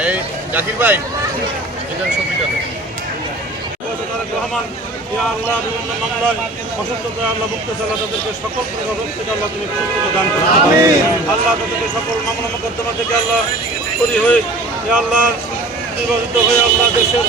এই জাকির ভাই রহমান ইয়া আল্লাহ বিভিন্ন মামলায় অসুস্থতা আল্লাহ মুক্ত আল্লাহ তাদেরকে সকল প্রকার রোগ থেকে আল্লাহ তুমি সুস্থতা দান করো আল্লাহ তাদেরকে সকল মামলা মোকদ্দমা থেকে আল্লাহ করি হয়ে ইয়া আল্লাহ নির্বাচিত হয়ে আল্লাহ দেশের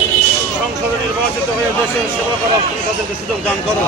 সংসদে নির্বাচিত হয়ে দেশের সেবা করার তুমি তাদেরকে সুযোগ দান করো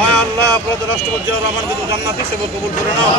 আয় আল্লাহ আপনাদের রাষ্ট্রপতি জিয়াউর রহমান কিন্তু জান্নাতি সেবা কবুল করে নাও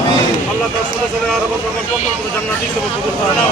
আল্লাহ তার সদস্যরা আরব রহমান পত্র জান্নাতি সেবা কবুল করে নাও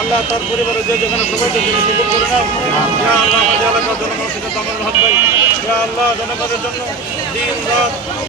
আল্লাহ তার পরিবারের যে যেখানে সবাইকে তুমি কবুল করে নাও ইয়া আল্লাহ আমাদের এলাকার জনগণের সাথে আমার হাত ভাই ইয়া আল্লাহ জনগণের জন্য দিন রাত